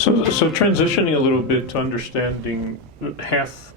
So transitioning a little bit to understanding half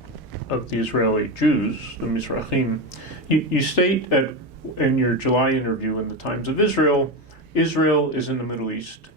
of the Israeli Jews, the Mizrahim, you state that in your July interview in the Times of Israel, Israel is in the Middle East.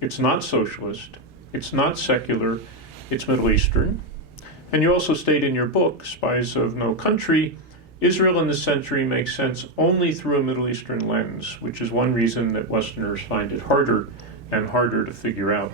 It's not socialist. It's not secular. It's Middle Eastern. And you also state in your book, Spies of No Country, Israel in this century makes sense only through a Middle Eastern lens, which is one reason that Westerners find it harder and harder to figure out.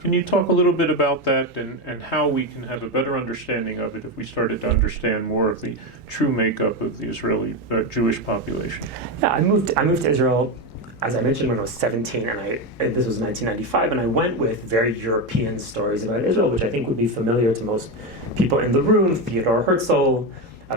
Can you talk a little bit about that and how we can have a better understanding of it if we started to understand more of the true makeup of the Israeli Jewish population? Yeah, I moved to Israel, as I mentioned, when I was 17, and this was 1995, and I went with very European stories about Israel, which I think would be familiar to most people in the room: Theodor Herzl,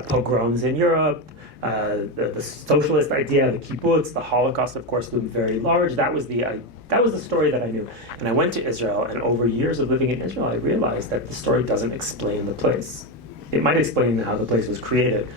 pogroms in Europe, the socialist idea, the kibbutz, the Holocaust, of course, loomed very large. That was the story that I knew. And I went to Israel, and over years of living in Israel, I realized that the story doesn't explain the place. It might explain how the place was created,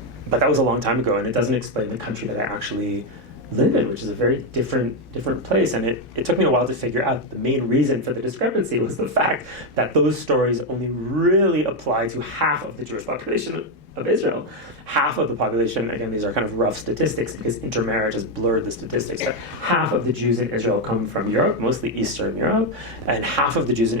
but that was a long time ago, and it doesn't explain the country that I actually live in, which is a very different place. And it took me a while to figure out the main reason for the discrepancy was the fact that those stories only really apply to half of the Jewish population of Israel. Half of the population, again, these are kind of rough statistics because intermarriage has blurred the statistics, but half of the Jews in Israel come from Europe, mostly Eastern Europe, and half of the Jews in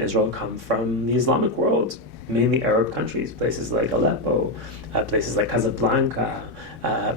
Israel come from the Islamic world, mainly Arab countries, places like Aleppo, places like Casablanca,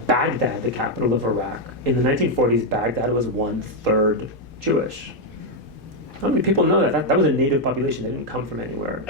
Baghdad, the capital of Iraq. In the 1940s, Baghdad was 1/3 Jewish. How many people know that? That was a native population. They didn't come from anywhere.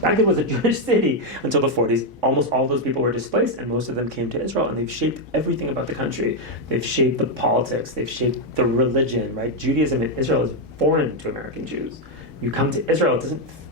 Baghdad was a Jewish city until the 40s. Almost all those people were displaced, and most of them came to Israel, and they've shaped everything about the country. They've shaped the politics. They've shaped the religion, right? Judaism in Israel is foreign to American Jews. You come to Israel,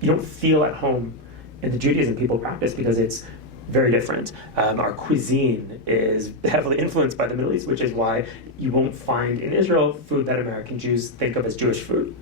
you don't feel at home in the Judaism people practice because it's very different. Our cuisine is heavily influenced by the Middle East, which is why you won't find in Israel food that American Jews think of as Jewish food.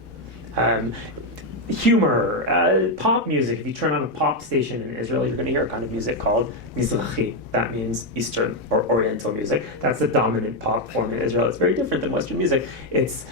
Humor, pop music. If you turn on a pop station in Israel, you're going to hear a kind of music called Mizrahi. That means Eastern or Oriental music. That's the dominant pop form in Israel. It's very different than Western music. It's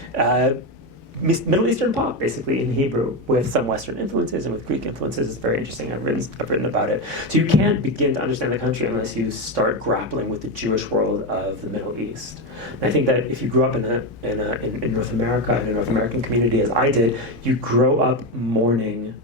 Middle Eastern pop, basically, in Hebrew, with some Western influences and with Greek influences. It's very interesting. I've written about it. So you can't begin to understand the country unless you start grappling with the Jewish world of the Middle East. And I think that if you grew up in North America, in a North American community, as I did, you grow up mourning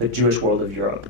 the Jewish world of Europe.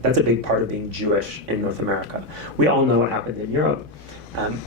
That's a big part of being Jewish in North America. We all know what happened in Europe,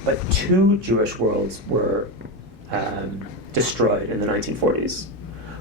but two Jewish worlds were destroyed in the 1940s.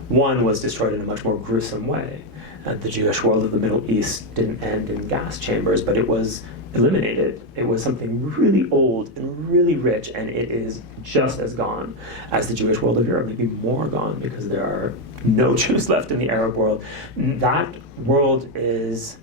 One was destroyed in a much more gruesome way. The Jewish world of the Middle East didn't end in gas chambers, but it was eliminated. It was something really old and really rich, and it is just as gone as the Jewish world of Europe, maybe more gone, because there are no Jews left in the Arab world. That world is,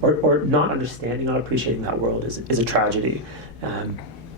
or not understanding, not appreciating that world is a tragedy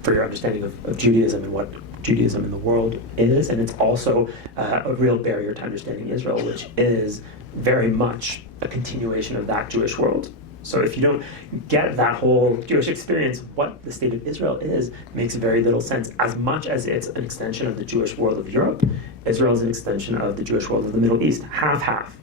for your understanding of Judaism and what Judaism in the world is, and it's also a real barrier to understanding Israel, which is very much a continuation of that Jewish world. So if you don't get that whole Jewish experience, what the state of Israel is, makes very little sense. As much as it's an extension of the Jewish world of Europe, Israel is an extension of the Jewish world of the Middle East, half-half.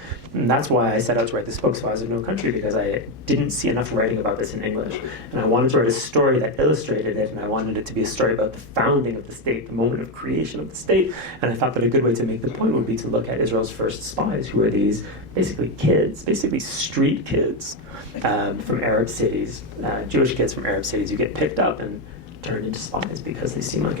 And that's why I set out to write this book, Spies of No Country, because I didn't see enough writing about this in English. And I wanted to write a story that illustrated it, and I wanted it to be a story about the founding of the state, the moment of creation of the state. And I thought that a good way to make the point would be to look at Israel's first spies, who are these basically kids, basically street kids from Arab cities, Jewish kids from Arab cities who get picked up and turned into spies because they seem like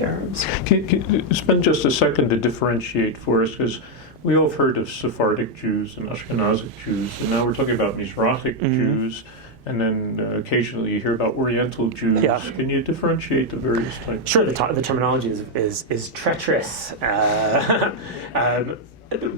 Arabs. Can you spend just a second to differentiate for us, because we all have heard of Sephardic Jews and Ashkenazic Jews, and now we're talking about Mizrahic Jews, and then occasionally you hear about Oriental Jews. Yeah. Can you differentiate the various types? Sure, the terminology is treacherous.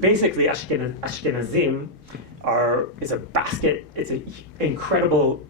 Basically, Ashkenazim is a basket. It's an incredible,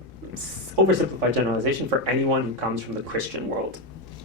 oversimplified generalization for anyone who comes from the Christian world.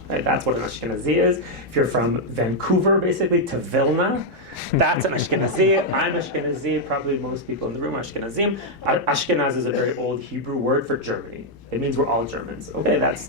Right? That's what an Ashkenazi is. If you're from Vancouver, basically, to Vilna, that's an Ashkenazi. I'm Ashkenazi. Probably most people in the room are Ashkenazim. Ashkenaz is a very old Hebrew word for Germany. It means we're all Germans. Okay, that's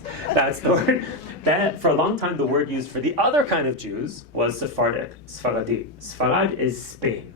the word. That, for a long time, the word used for the other kind of Jews was Sephardic, Sfaradi. Sfarad is Spain.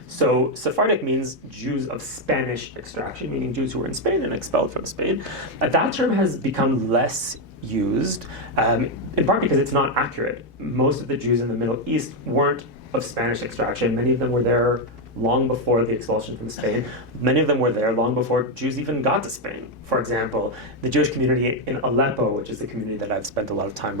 So Sephardic means Jews of Spanish extraction, meaning Jews who were in Spain and expelled from Spain. That term has become less used, in part because it's not accurate. Most of the Jews in the Middle East weren't of Spanish extraction. Many of them were there long before the expulsion from Spain. Many of them were there long before Jews even got to Spain. For example, the Jewish community in Aleppo, which is the community that I've spent a lot of time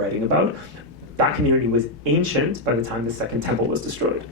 writing about, that community was ancient by the time the Second Temple was destroyed.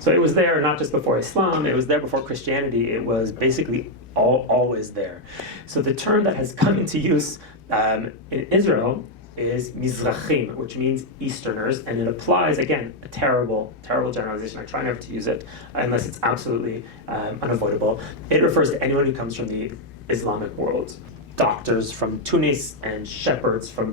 So it was there not just before Islam, it was there before Christianity. It was basically always there. So the term that has come into use in Israel is Mizrachim, which means Easterners, and it applies, again, a terrible generalization. I try never to use it unless it's absolutely unavoidable. It refers to anyone who comes from the Islamic world. Doctors from Tunis and shepherds from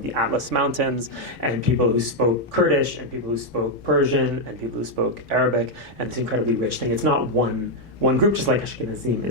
the Atlas Mountains and people who spoke Kurdish and people who spoke Persian and people who spoke Arabic, and it's an incredibly rich thing. It's not one group, just like Ashkenazim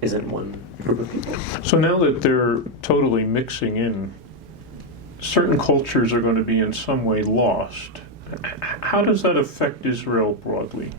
isn't one group of people. So now that they're totally mixing in, certain cultures are going to be in some way lost. How does that affect Israel broadly?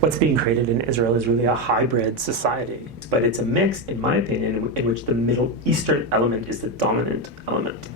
What's being created in Israel is really a hybrid society, but it's a mix, in my opinion, in which the Middle Eastern element is the dominant element.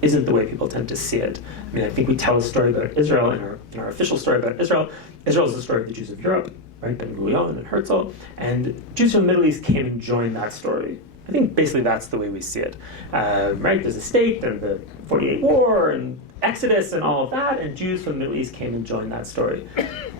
Isn't the way people tend to see it. I mean, I think we tell a story about Israel in our official story about Israel. Israel is the story of the Jews of Europe, right? Ben Gurion and Herzl, and Jews from the Middle East came and joined that story. I think basically that's the way we see it, right? There's a state and the 48 War and Exodus and all of that, and Jews from the Middle East came and joined that story.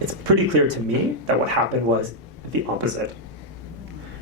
It's pretty clear to me that what happened was the opposite.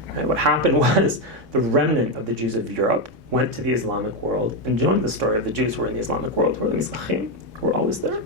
Right? What happened was the remnant of the Jews of Europe went to the Islamic world and joined the story of the Jews who were in the Islamic world, who were the Mizrahim, who were always there.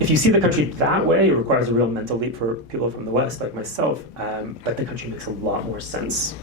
If you see the country that way, it requires a real mental leap for people from the West, like myself, but the country makes a lot more sense.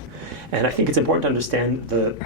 And I think it's important to understand the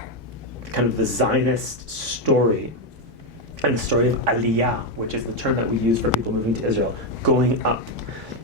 kind of the Zionist story and the story of Aliyah, which is the term that we use for people moving to Israel, going up.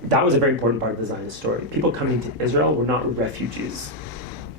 That was a very important part of the Zionist story. People coming to Israel were not refugees.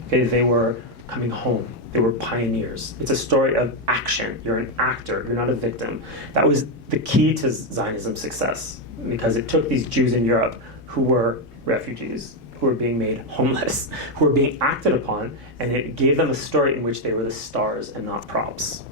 Okay, they were coming home. They were pioneers. It's a story of action. You're an actor. You're not a victim. That was the key to Zionism's success, because it took these Jews in Europe who were refugees, who were being made homeless, who were being acted upon, and it gave them a story in which they were the stars and not props.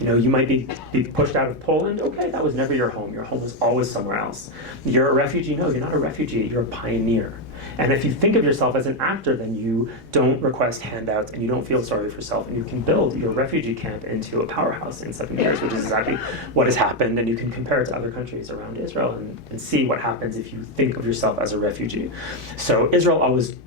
You know, you might be pushed out of Poland. Okay, that was never your home. Your home was always somewhere else. You're a refugee. No, you're not a refugee. You're a pioneer. And if you think of yourself as an actor, then you don't request handouts and you don't feel sorry for yourself, and you can build your refugee camp into a powerhouse in 7 years, which is exactly what has happened. And you can compare it to other countries around Israel and see what happens if you think of yourself as a refugee. So Israel always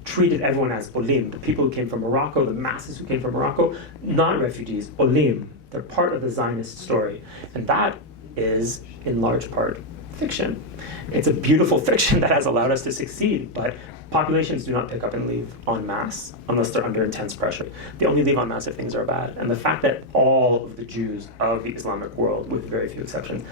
treated everyone as olim, the people who came from Morocco, the masses who came from Morocco, not refugees, olim. They're part of the Zionist story. And that is, in large part, fiction. It's a beautiful fiction that has allowed us to succeed, but populations do not pick up and leave en masse unless they're under intense pressure. They only leave en masse if things are bad. And the fact that all of the Jews of the Islamic world, with very few exceptions,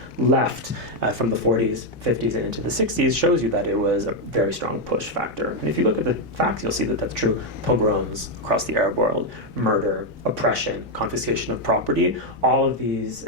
left from the 40s, 50s, and into the 60s shows you that it was a very strong push factor. And if you look at the facts, you'll see that that's true. Pogroms across the Arab world, murder, oppression, confiscation of property, all of these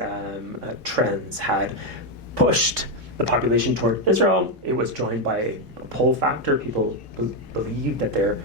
trends had pushed the population toward Israel. It was joined by a pull factor. People believed that the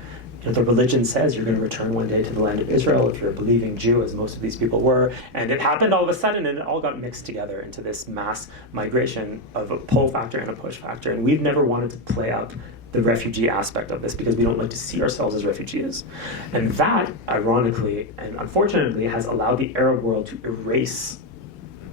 religion says you're going to return one day to the land of Israel if you're a believing Jew, as most of these people were. And it happened all of a sudden, and it all got mixed together into this mass migration of a pull factor and a push factor. And we've never wanted to play up the refugee aspect of this because we don't like to see ourselves as refugees. And that, ironically and unfortunately, has allowed the Arab world to erase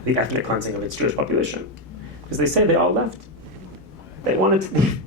the ethnic cleansing of its Jewish population. Because they say they all left. They wanted to leave.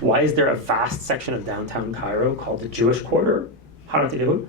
Why is there a vast section of downtown Cairo called the Jewish Quarter? Harat Yehud?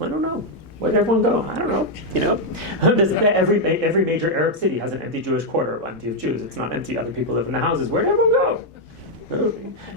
I don't know. Where did everyone go? I don't know. You know, every major Arab city has an empty Jewish quarter, empty of Jews. It's not empty. Other people live in the houses. Where did everyone go?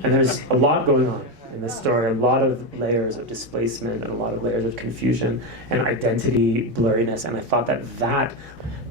And there's a lot going on in this story, a lot of layers of displacement and a lot of layers of confusion and identity blurriness. And I thought that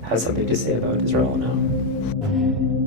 has something to say about Israel now.